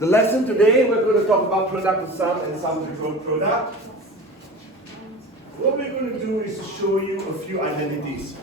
The lesson today, we're going to talk about product to sum and sum to product. What we're going to do is to show you a few identities.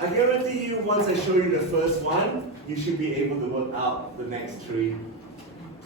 I guarantee you, once I show you the first one, you should be able to work out the next three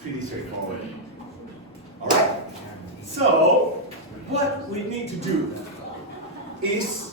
pretty straightforward. Alright? So, what we need to do is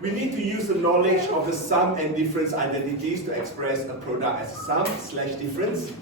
we need to use the knowledge of the sum and difference identities to express a product as a sum/difference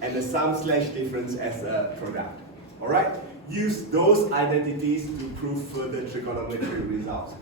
and the sum/difference as a product. Alright? Use those identities to prove further trigonometry results.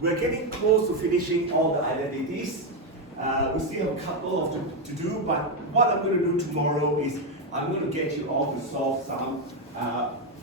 We're getting close to finishing all the identities. We still have a couple to do, but what I'm going to do tomorrow is I'm going to get you all to solve some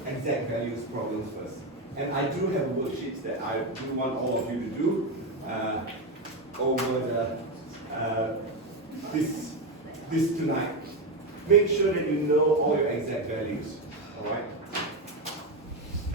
exact values problems first. And I do have worksheets that I do want all of you to do over this tonight. Make sure that you know all your exact values. Alright?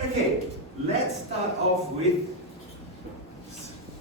Okay, let's start off with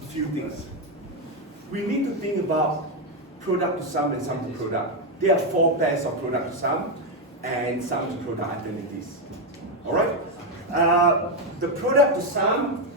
a few things. We need to think about product to sum and sum to product. There are 4 pairs of product to sum and sum to product identities. Alright? The product to sum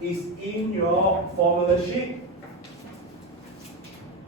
is in your formula sheet.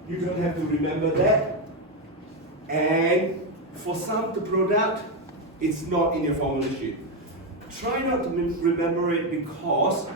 You don't have to remember that. And for sum to product, it's not in your formula sheet. Try not to remember it because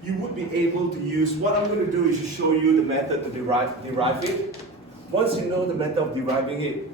you would be able to use, what I'm going to do is to show you the method to derive it. Once you know the method of deriving it,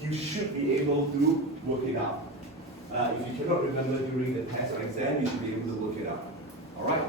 you should be able to work it out. If you cannot remember during the test or exam, you should be able to work it out. Alright?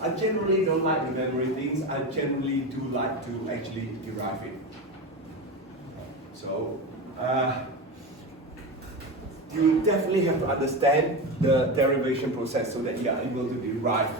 I generally don't like remembering things. I generally do like to actually derive it. So, you definitely have to understand the derivation process so that you are able to derive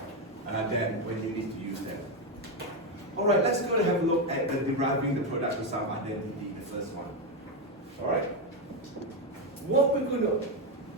them when you need to use them. Alright, let's go and have a look at the deriving the product to sum identity, the first one. Alright? What we're going to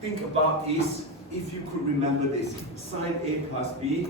think about is, if you could remember this, sine A plus B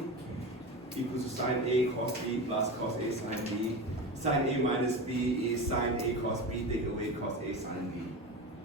equals to sine A cos B plus cos A sine B. Sine A minus B is sine A cos B, take away cos A sine B.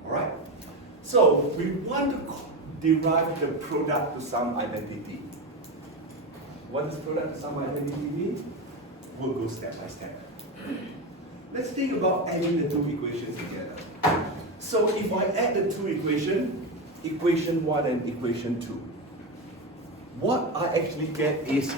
Alright? So, we want to derive the product to sum identity. What does product to sum identity mean? We'll go step by step. Let's think about adding the 2 equations together. So, if I add the 2 equations, equation 1 and equation 2, what I actually get is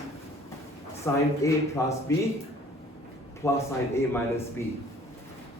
sine A plus B plus sine A minus B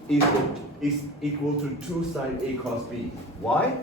is equal to 2 sine A cos B. Why?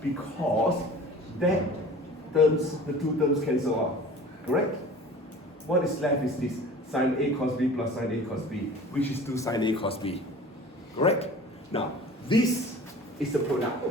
Because that terms, the 2 terms cancel out. Correct? What is left is this sine A cos B plus sine A cos B, which is 2 sine A cos B. Correct? Now, this is the product.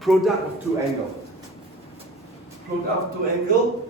Product of 2 angles. Product of 2 angles,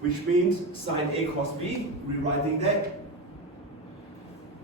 which means sine A cos B, rewriting that,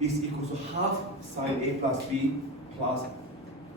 is equal to half sine A plus B plus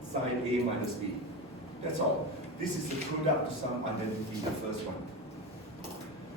sine A minus B. That's all. This is the product to sum identity, the first one.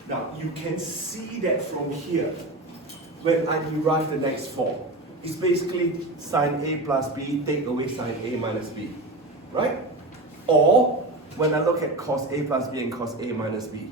Now, you can see that from here, when I derive the next 4. It's basically sine A plus B, take away sine A minus B. Right? Or, when I look at cos A plus B and cos A minus B,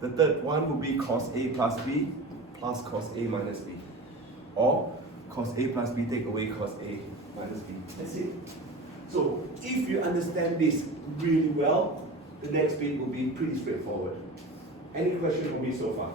the third one will be cos A plus B plus cos A minus B. Or, cos A plus B take away cos A minus B. That's it. So, if you understand this really well, the next bit will be pretty straightforward. Any question for me so far?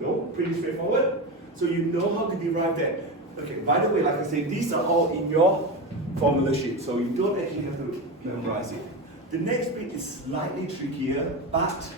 No? Pretty straightforward? So you know how to derive that. Okay, by the way, like I said, these are all in your formula sheet, so you don't actually have to memorize it. The next bit is slightly trickier, but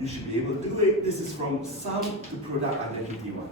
you should be able to do it. This is from sum to product identity 1.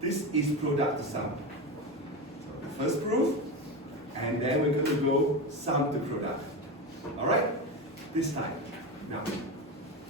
This is product to sum. So the first proof, and then we're going to go sum to product. Alright? This time. Now,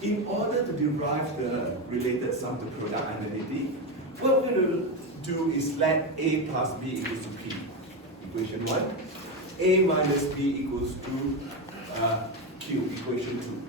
in order to derive the related sum to product identity, what we're going to do is let A plus B equals to P. Equation 1. A minus B equals to Q, equation 2.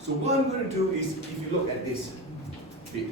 So what I'm going to do is, if you look at this bit,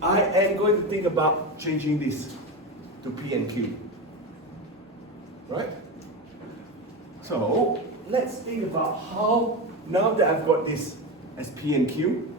I am going to think about changing this to P and Q. right? So let's think about how, now that I've got this as P and Q,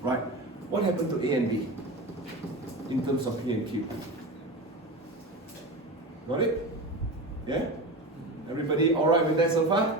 right? What happened to A and B in terms of P and Q? Got it? Yeah? Everybody all right with that so far?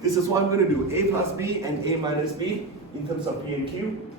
This is what I'm going to do. A plus B and A minus B in terms of P and Q.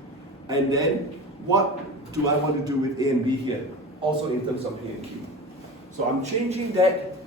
And then what do I want to do with A and B here? Also in terms of P and Q. So I'm changing that.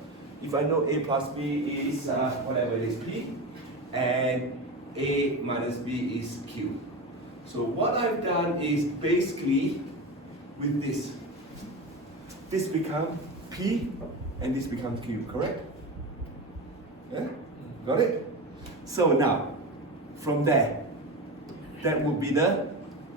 If I know A plus B is whatever it is, P, and A minus B is Q. So what I've done is basically with this becomes P and this becomes Q, correct? Yeah? Got it? So now, from there, that would be the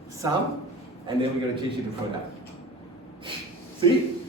sum, and then we're going to change it to product. See?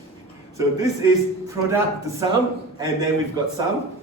So this is product to sum, and then we've got sum,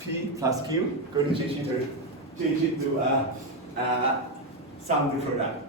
P plus Q. Going to change it to sum to product.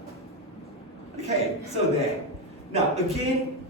Okay, so there. Now again,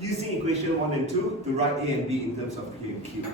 using equation 1 and 2 to write A and B in terms of P and Q.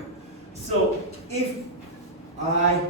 So if I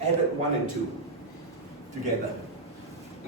added 1 and 2 together,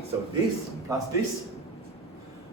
so this plus this,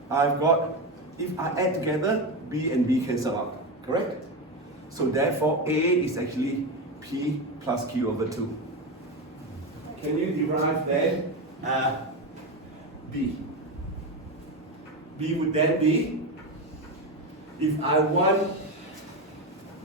I've got, if I add together, B and B cancel out, correct? So therefore, A is actually P plus Q over 2. Can you derive then B? B would then be, if I want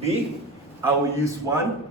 B, I will use 1,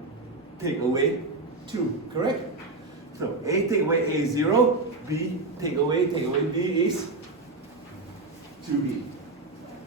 take away 2, correct? So A take away A is 0, B take away B is 2B.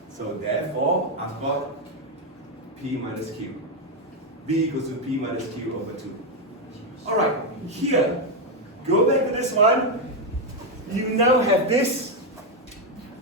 So therefore, I've got P minus Q. B equals to P minus Q over 2. Alright, here, go back to this one. You now have this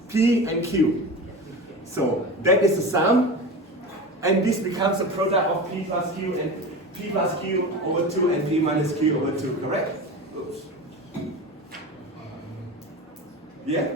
P and Q. So that is the sum, and this becomes a product of P plus Q and P plus Q over 2 and P minus Q over 2, correct? Oops. Yeah?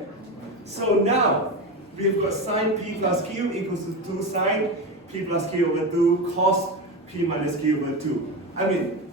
So now, we've got sine P plus Q equals to 2 sine P plus Q over 2 cos P minus Q over 2. I mean,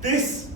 this,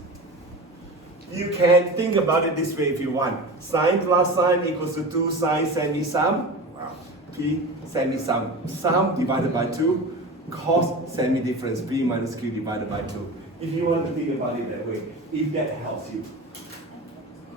you can think about it this way if you want. Sine plus sine equals to 2 sine semi-sum. Wow. P semi-sum. Sum divided by 2. Cos semi-difference. P minus Q divided by 2. If you want to think about it that way. If that helps you.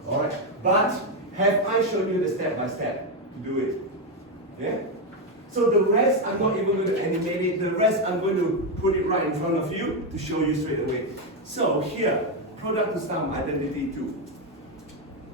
Alright? But have I shown you the step by step to do it? Yeah? So the rest, I'm not even going to animate it. The rest, I'm going to put it right in front of you to show you straight away. So here, product to sum, identity 2.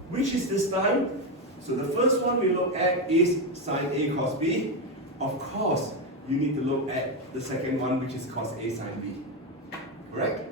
Which is this time? So the first one we look at is sine A cos B. Of course, you need to look at the second one, which is cos A sine B. Correct?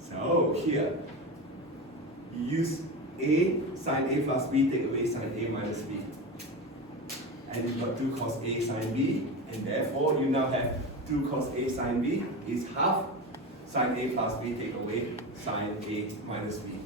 So here, you use A, sine A plus B, take away sine A minus B. And you've got 2 cos A sine B, and therefore you now have 2 cos A sine B is half sine A plus B, take away sine A minus B.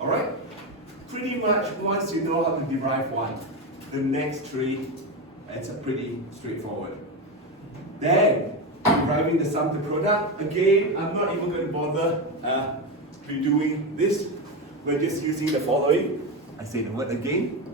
Alright? Pretty much once you know how to derive one, the next three, it's a pretty straightforward. Then, deriving the sum to product, again, I'm not even going to bother redoing this. We're just using the following. I say the word again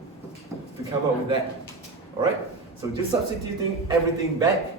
to come up with that. Alright? So just substituting everything back.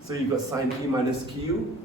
So you've got sine P minus Q,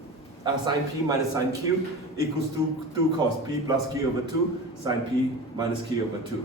sine P minus sine Q equals to 2 cos P plus Q over 2, sine P minus Q over 2.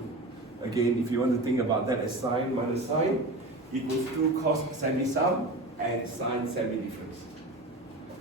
Again, if you want to think about that as sine minus sine equals 2 cos semi-sum and sine semi-difference.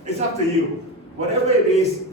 It's up to you. Whatever it is,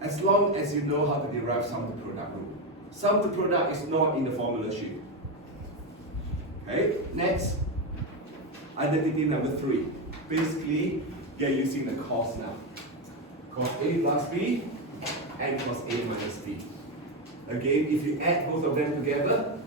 as long as you know how to derive sum to product rule. Sum to product is not in the formula sheet. Okay, next, identity number 3. Basically, you're using the cos now. Cos A plus B and cos A minus B. Again, if you add both of them together,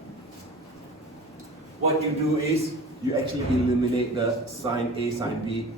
what you do is you actually eliminate the sine A sine B.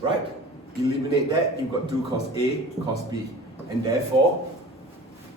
Right? Eliminate that, you've got 2 cos A cos B. And therefore,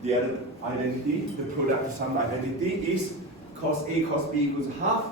the other identity, the product of sum identity is cos A cos B equals half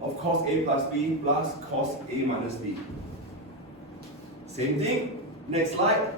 of cos A plus B plus cos A minus B. Same thing. Next slide.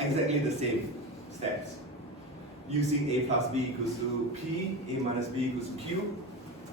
Exactly the same steps. Using a plus b equals to p, a minus b equals to q,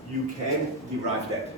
you can derive that.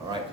Alright.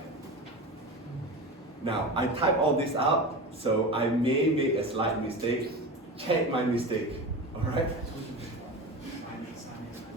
Now, I type all this out, so I may make a slight mistake. Check my mistake. Alright?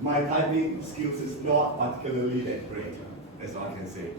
My typing skills is not particularly that great. That's all I can say.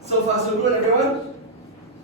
So far, so good, everyone?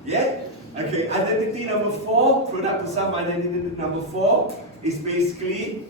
Yeah? Okay, identity number 4, product to sum identity number 4 is basically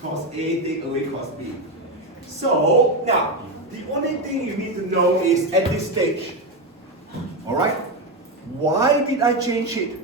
cos A take away cos B. So, now, the only thing you need to know is at this stage, alright, why did I change it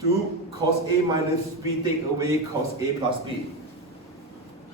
to cos A minus B take away cos A plus B?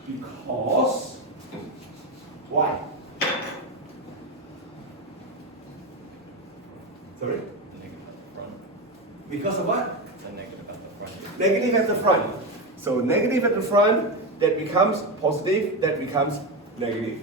Because, why? Sorry? The negative at the front. Because of what? The negative at the front. Negative at the front. So negative at the front, that becomes positive, that becomes negative.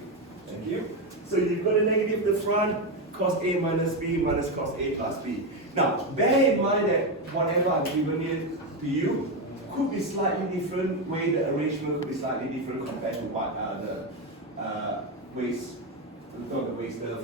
Thank you. So you've got a negative at the front, cos A minus B minus cos A plus B. Now, bear in mind that whatever I've given it to you could be slightly different, way the arrangement could be slightly different compared to what the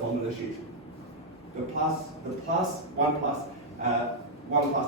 formula sheet. The plus, one plus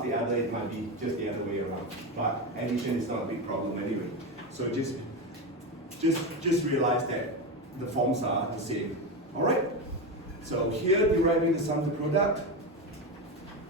the other, it might be just the other way around. But addition is not a big problem anyway. So just realize that the forms are the same. Alright? So here deriving the sum of the product,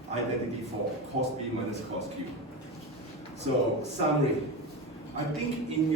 identity for cos B minus cos Q. So summary. I think in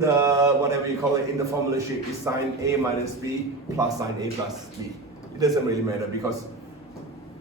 the whatever you call it, in the formula sheet is sine A minus B plus sine A plus B. It doesn't really matter because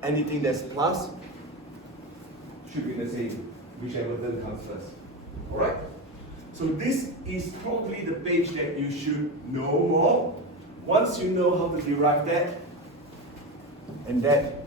anything that's plus should be the same, whichever term comes first. Alright? So this is probably the page that you should know more. Once you know how to derive that, and that,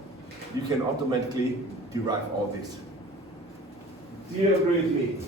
you can automatically derive all this. Do you agree with me?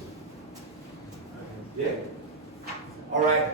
Yeah? Alright,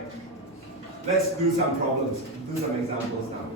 let's do some problems, do some examples now.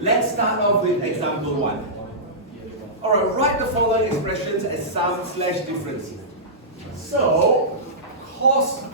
Let's start off with example 1. Alright, write the following expressions as sum/difference. So, cos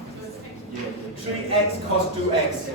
3x cos 2x.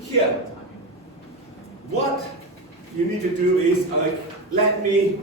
Here, what you need to do is, let me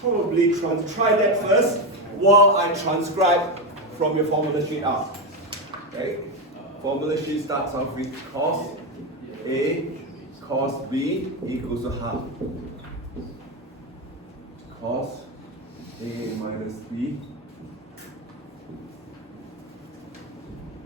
probably try that first while I transcribe from your formula sheet out. Okay? Formula sheet starts off with cos A cos B equals to half. Cos A minus B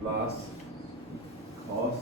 plus cos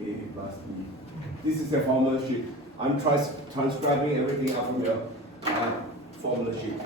A plus B. This is a formula sheet. I'm transcribing everything out from your formula sheet.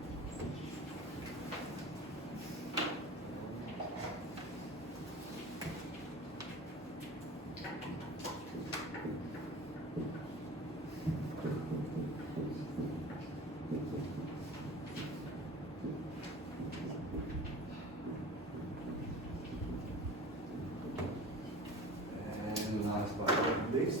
Last but not least,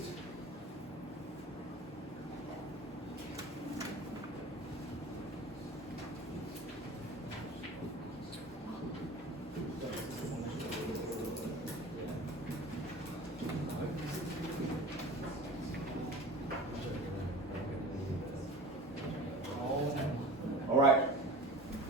all right.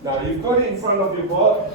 Now you've got it in front of your board,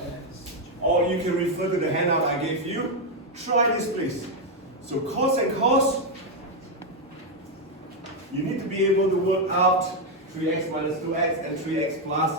or you can refer to the handout I gave you. Try this, please. So cos and cos, you need to be able to work out 3x minus 2x and 3x plus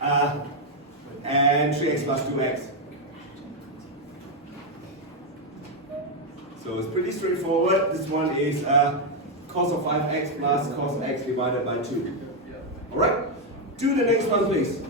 and 3x plus 2x. So it's pretty straightforward. This one is cos of 5x plus cos x divided by 2. Alright? Do the next one, please.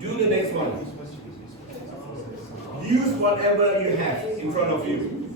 Do the next one. Use whatever you have in front of you.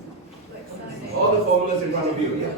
All the formulas in front of you. Yeah.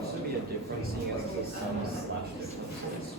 Also be a difference against the sum slash differences.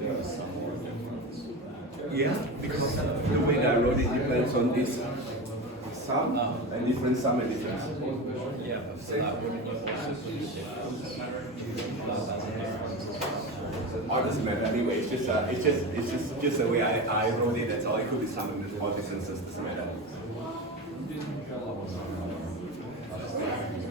Either a sum or a difference. Yeah, because the way that I wrote it depends on this sum and different sum and difference. Yeah, so that would also be a difference. As a difference. Oh, it doesn't matter anyway. It's just the way I wrote it. That's all. It could be sum and all differences. Doesn't matter.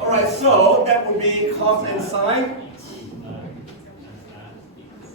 All right. So that would be cos and sine.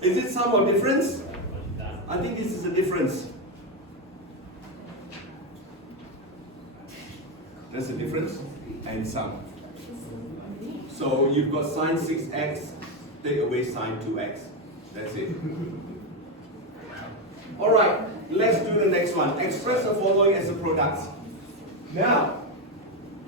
Is it sum or difference? I think this is a difference. That's a difference and sum. So you've got sine 6x, take away sine 2x. That's it. All right, let's do the next one. Express the following as a product. Now,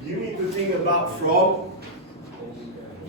you need to think about from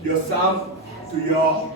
your sum to your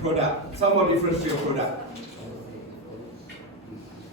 product. Sum or difference to your product.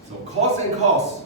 So cos and cos.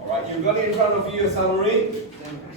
Alright, you've got it in front of you, a summary.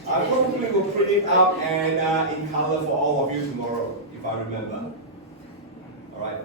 I probably will print it out and in color for all of you tomorrow, if I remember. Alright?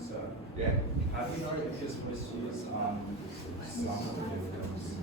So, Yeah? have you already just misused sum of the difference?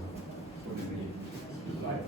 What do you mean? Like,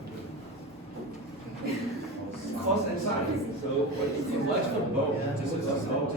Cos and sine. so, what's for both? This is a both.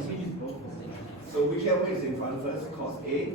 So whichever is in front first, cos A,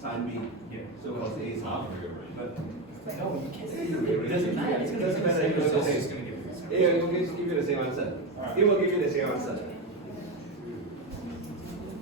sine B. Yeah. So cos A is half. But No, you can't say it doesn't matter. It doesn't matter. It will It's say- just gonna give you. it will give you the same answer. Alright. It will give you the same answer.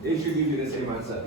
It should give you the same answer.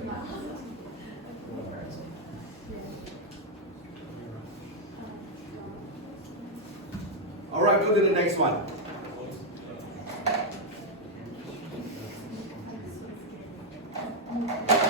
All right, go to the next one.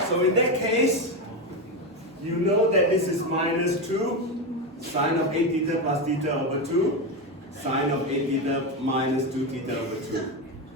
So in that case, you know that this is minus 2 sine of 8 theta plus theta over 2 sine of 8 theta minus 2 theta over 2.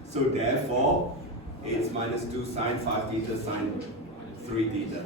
So therefore, it's minus 2 sine 5 theta sine 3 theta.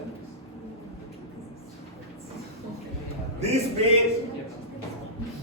This bit,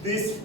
this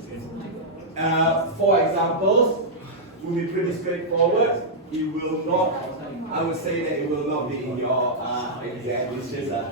4 examples will be pretty straightforward. It will not, I would say that it will not be in your exam. It's just an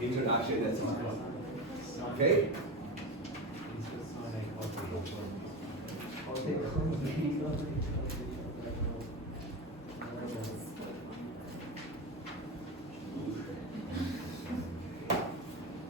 introduction, that's all. Okay?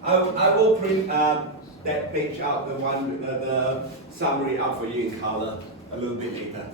I will print that page out, the summary out for you in color a little bit later.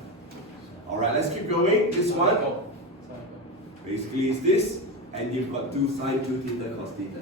All right, let's keep going. This one basically is this, and you've got 2 sine 2 theta cos theta.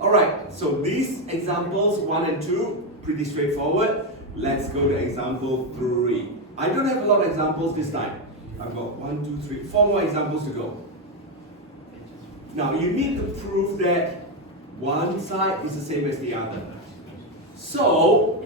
All right, so these examples 1 and 2 pretty straightforward. Let's go to example 3. I don't have a lot of examples this time. I've got 1, 2, 3, 4 more examples to go. Now you need to prove that one side is the same as the other. So,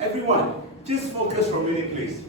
everyone, just focus for a minute, please.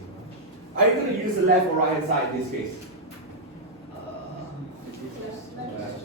Are you going to use the left or right hand side in this case?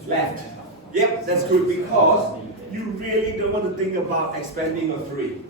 Left. Yep, that's good because you really don't want to think about expanding a 3.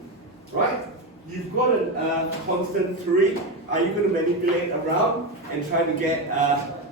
Right? You've got a constant 3. Are you going to manipulate around and try to get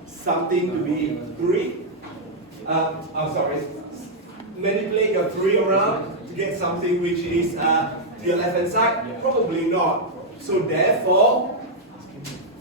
something to be 3? I'm sorry. Manipulate your 3 around to get something which is to your left hand side? Probably not. So therefore,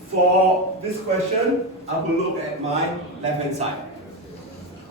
for this question, I will look at my left hand side.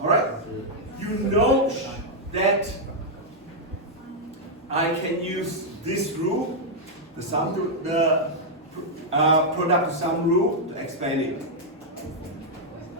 Alright? You know that I can use this rule, the sum to the product to sum rule, to expand it.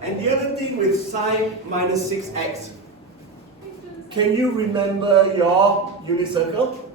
And the other thing with sine minus 6x, can you remember your unit circle?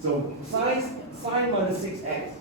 So sine minus 6x,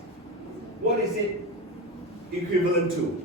what is it equivalent to?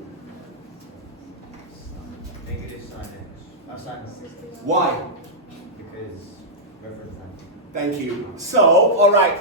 Negative sin x. Sin Why? because reference sign. Thank you. So, alright,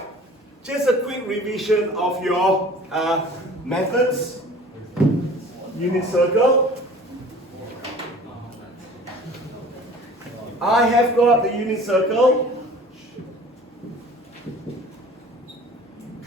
just a quick revision of your methods. Unit circle. I have got the unit circle.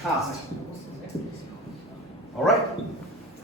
Cast. Alright?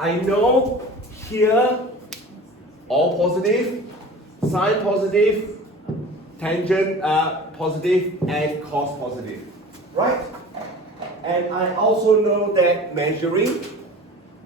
I know here all positive, sine positive, tangent positive, and cos positive. Right? And I also know that measuring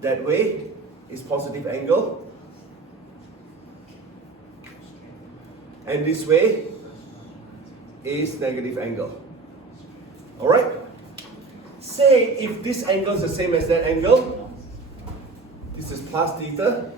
that way is positive angle. And this way is negative angle. Alright? Say if this angle is the same as that angle, this is plus theta,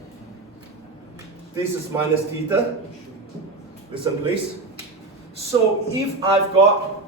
this is minus theta. Listen please. So if I've got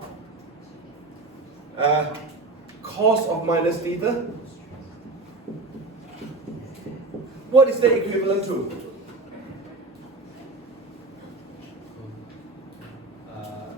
cos of minus theta, what is that equivalent to?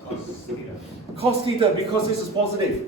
Cos theta. Cos theta, because this is positive.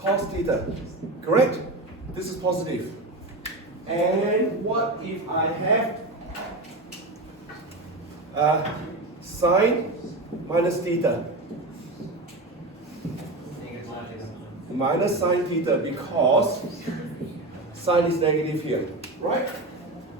Cos theta, correct? This is positive. And what if I have sine minus theta? Negative sin theta. Minus sine theta, because sine is negative here, right?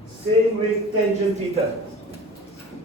Same with tangent theta.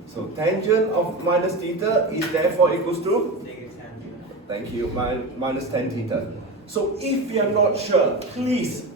So tangent of minus theta is therefore equals to? Negative tan theta. Thank you, minus tan theta. So if you are not sure, please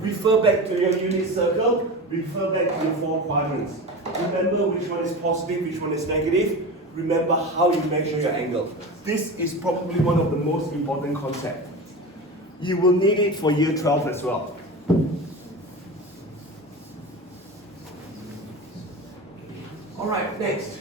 refer back to your unit circle, refer back to your 4 quadrants. Remember which one is positive, which one is negative. Remember how you measure your angle. This is probably one of the most important concepts. You will need it for year 12 as well. Alright, next.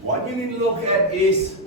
What you need to look at is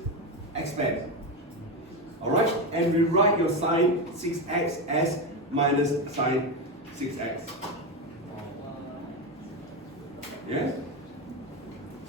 expand. Alright, and rewrite your sine 6x as minus sine 6x. Yeah?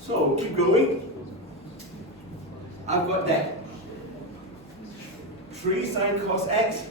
So keep going. I've got that. 3 sine cos x.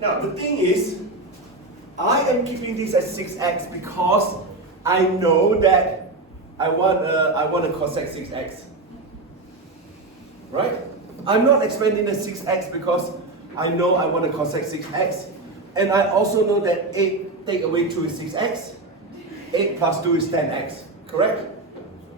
Now the thing is, I am keeping this as 6x because I know that I want a cosec 6x. Right? I'm not expanding the 6x because I know I want a cosec 6x. And I also know that 8 take away 2 is 6x. 8 plus 2 is 10x. Correct?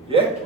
Yeah?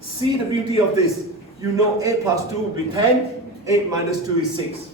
See the beauty of this. You know 8 plus 2 will be 10. 8 minus 2 is 6.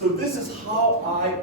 So this is how I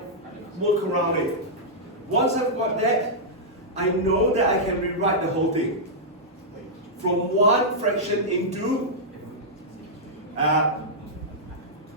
work around it. Once I've got that, I know that I can rewrite the whole thing. From one fraction into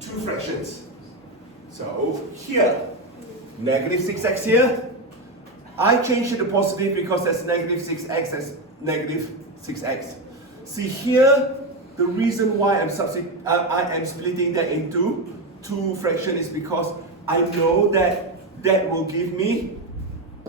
2 fractions. So here, negative 6x here. I changed it to positive because that's negative 6x as negative 6x. See here, the reason why I am splitting that into 2 fractions is because I know that that will give me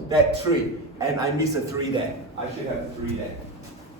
that 3. And I miss a 3 there. I should have a 3 there.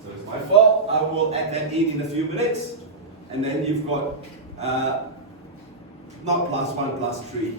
So it's my fault. I will add that in a few minutes. And then you've got not plus 1 plus 3.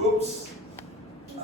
Oops.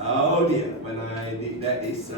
Oh dear. When I did that is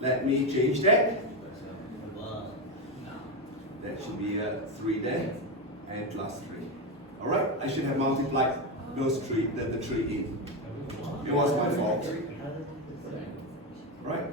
let me change that. That should be a 3 there and plus 3. Alright, I should have multiplied those 3, the 3 in. It was my fault. Right?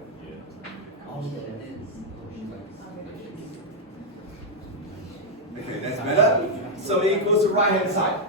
Okay, that's better. So it equals to right hand side.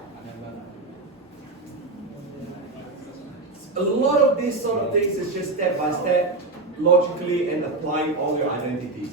A lot of these sort of things is just step by step, logically, and applying all your identities.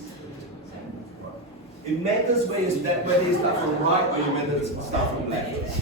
It matters whether you start from right or you start from left.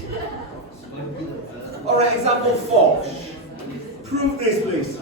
Alright, example 4. Prove this, please.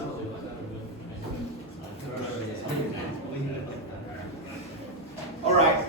Alright.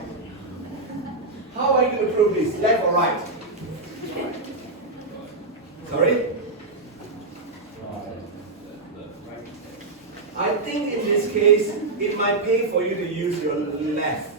How are you going to prove this? Left or right? Sorry? it might pay for you to use your left.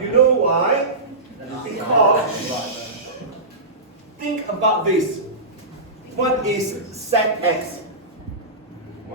You know why? Because think about this. What is sec x?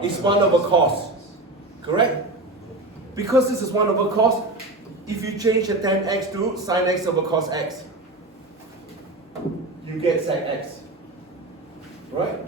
It's 1 over cos. Correct? Because this is 1 over cos, if you change the tan x to sin x over cos x, you get sec x. Right?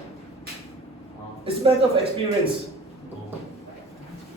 It's a matter of experience.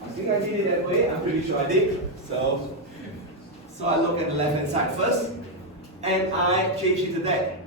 I think I did it that way. I'm pretty sure I did. So I look at the left hand side first, and I change it to that.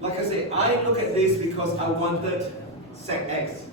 Like I say, I look at this because I wanted sec x.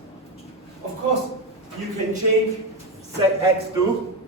Of course, you can change sec x to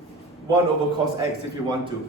1 over cos x if you want to.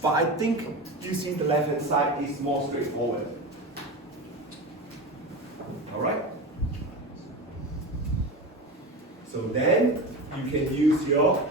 But I think using the left hand side is more straightforward. Alright? So then you can use your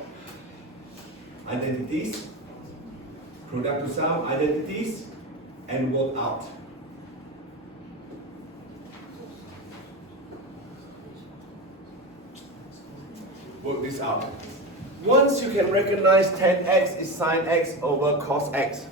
identities, product to sum identities, and work out. Work this out. Once you can recognize tan x is sin x over cos x,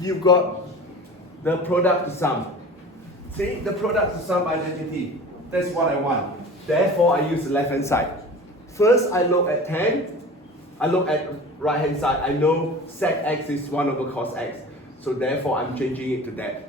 you've got the product to sum. See, the product to sum identity. That's what I want. Therefore, I use the left hand side. First, I look at tan. I look at right hand side. I know sec x is 1 over cos x. So therefore, I'm changing it to that.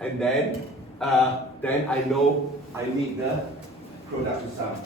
And then I know I need the product to sum.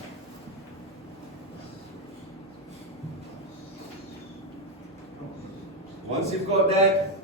Once you've got that,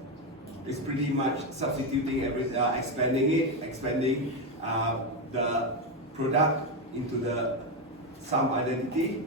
it's pretty much substituting expanding the product into the sum identity,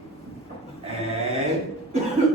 and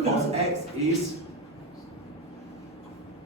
cos x is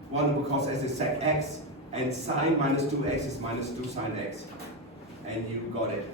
1 over cos x is sec x, and sine minus 2x is minus 2 sine x, and you got it,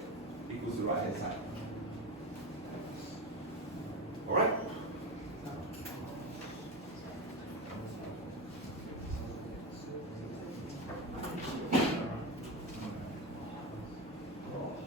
equals the right hand side. Alright?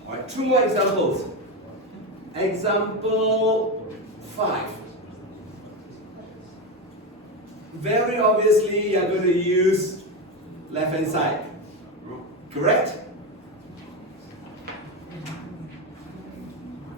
Alright, 2 more examples. Example 5. Very obviously, you're going to use left hand side. Correct?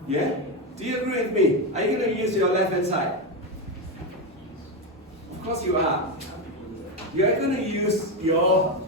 Yeah? Do you agree with me? Are you going to use your left hand side? Of course you are. You are going to use your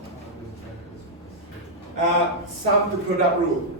sum to product rule.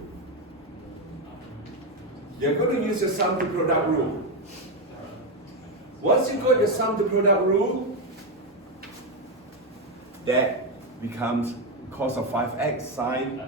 You're going to use your sum to product rule. Once you got your sum to product rule, that becomes cos of 5x sine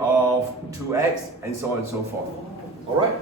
of 2x, and so on and so forth. Alright?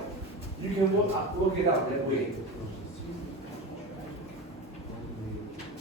You can work it out that way.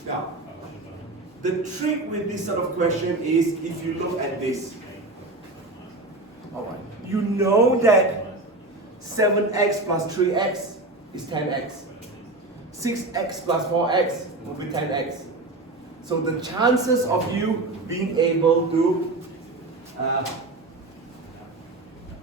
Now, the trick with this sort of question is if you look at this. Alright. You know that 7x plus 3x is 10x. 6x plus 4x will be 10x. So the chances of you being able to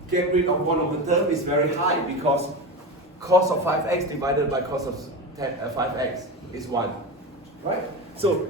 get rid of one of the terms is very high, because cos of 5x divided by cos of 5x is 1. Right? So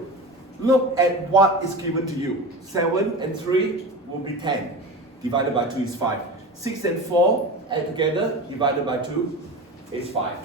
look at what is given to you. 7 and 3 will be 10. Divided by 2 is 5. 6 and 4 add together, divided by 2 is 5.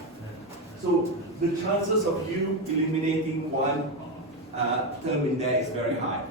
So the chances of you eliminating one term in there is very high.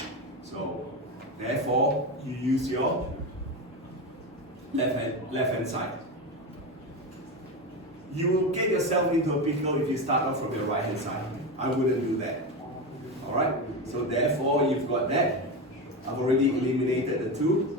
So therefore, you use your left hand side. You will get yourself into a pickle if you start off from your right hand side. I wouldn't do that. Alright? So therefore, you've got that. I've already eliminated the 2.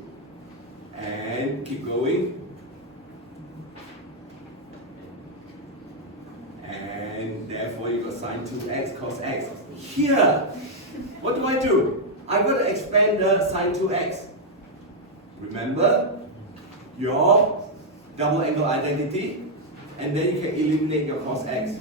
And keep going. And therefore you got sine 2x cos x. Here, what do? I'm going to expand the sine 2x. Remember your double angle identity, and then you can eliminate your cos x,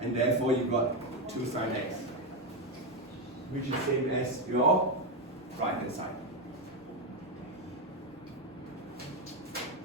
and therefore you got 2 sine x, which is same as your right hand side.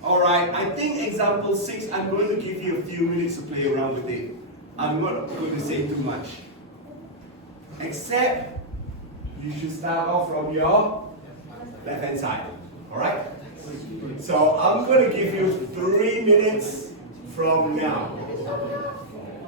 Alright, I think example 6, I'm going to give you a few minutes to play around with it. I'm not going to say too much. Except, you should start off from your left hand side. Alright? So I'm going to give you 3 minutes from now.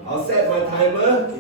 I'll set my timer.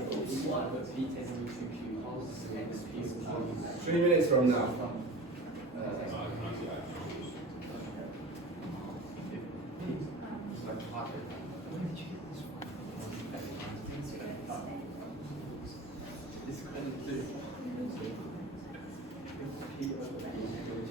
3 minutes from now.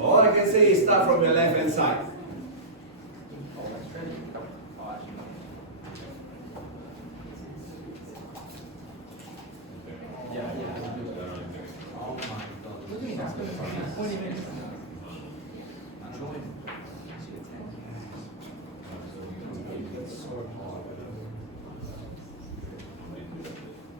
All I can say is start from your left hand side.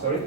Sorry?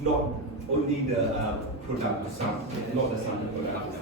Not only the product sum, not the sum product.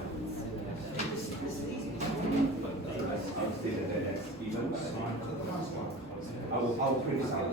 I'll say that that's even. I'll print it out.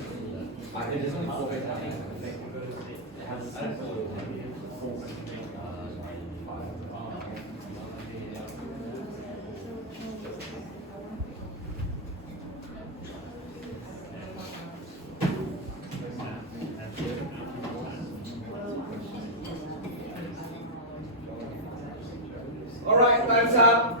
Alright, time's up.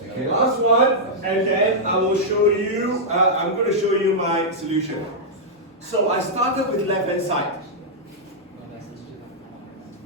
Okay, last one, and then I will show you, I'm going to show you my solution. So I started with left hand side.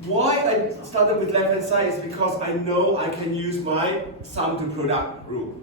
Why I started with left hand side is because I know I can use my sum to product rule.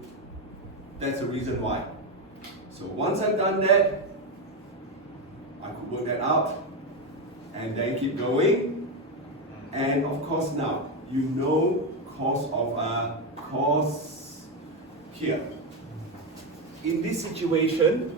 That's the reason why. So once I've done that, I could work that out and then keep going. And of course now, you know cos here. In this situation,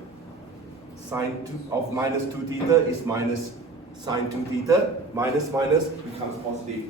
sine of minus 2 theta is minus sine 2 theta, minus minus becomes positive.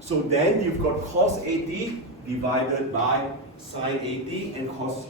So then you've got cos 80 divided by sine 80 and cos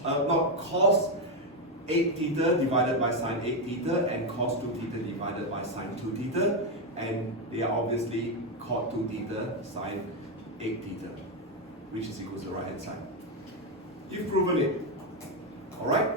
8 theta divided by sine 8 theta and cos 2 theta divided by sine 2 theta, and they are obviously cot 2 theta sine 8 theta, which is equal to the right hand side. You've proven it. Alright?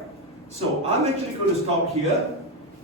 So I'm actually going to stop here,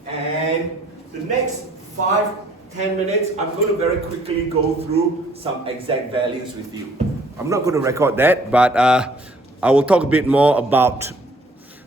and the next 5-10 minutes I'm going to very quickly go through some exact values with you. I'm not going to record that, but I will talk a bit more about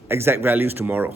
exact values tomorrow.